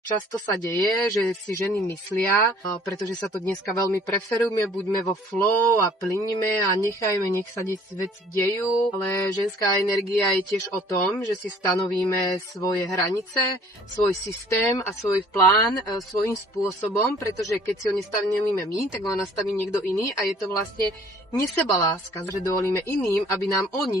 Často sa deje, že si ženy myslia, pretože sa to dneska veľmi preferujeme, buďme vo flow a plynime a nechajme, nech sa veci dejú, ale ženská energia je tiež o tom, že si stanovíme svoje hranice, svoj systém a svoj plán svojím spôsobom, pretože keď si ho nestavíme my, tak ho nastaví niekto iný a je to vlastne nesebaláska, že dovolíme iným, aby nám oni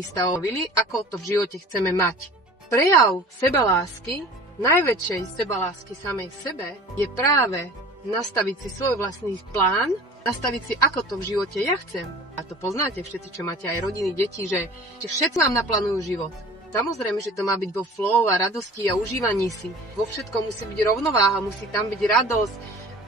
stanovili, ako to v živote chceme mať. Prejav sebalásky, najväčšej sebalásky samej sebe, je práve nastaviť si svoj vlastný plán, nastaviť si, ako to v živote ja chcem. A to poznáte všetci, čo máte aj rodiny, deti, že všetci vám naplánujú život. Samozrejme, že to má byť vo flow a radosti a užívaní si. Vo všetkom musí byť rovnováha, musí tam byť radosť,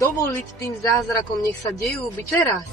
dovoliť tým zázrakom, nech sa dejú byť teraz.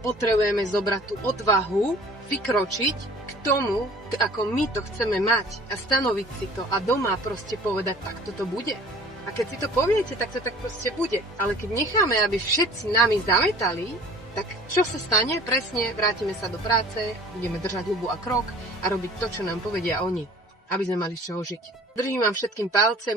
Potrebujeme zobrať tú odvahu, vykročiť k tomu, ako my to chceme mať a stanoviť si to a doma proste povedať, tak toto bude. A keď si to poviete, tak to tak proste bude. Ale keď necháme, aby všetci nami zametali, tak čo sa stane? Presne, vrátime sa do práce, budeme držať hubu a krok a robiť to, čo nám povedia oni, aby sme mali z čoho žiť. Držím vám všetkým palce.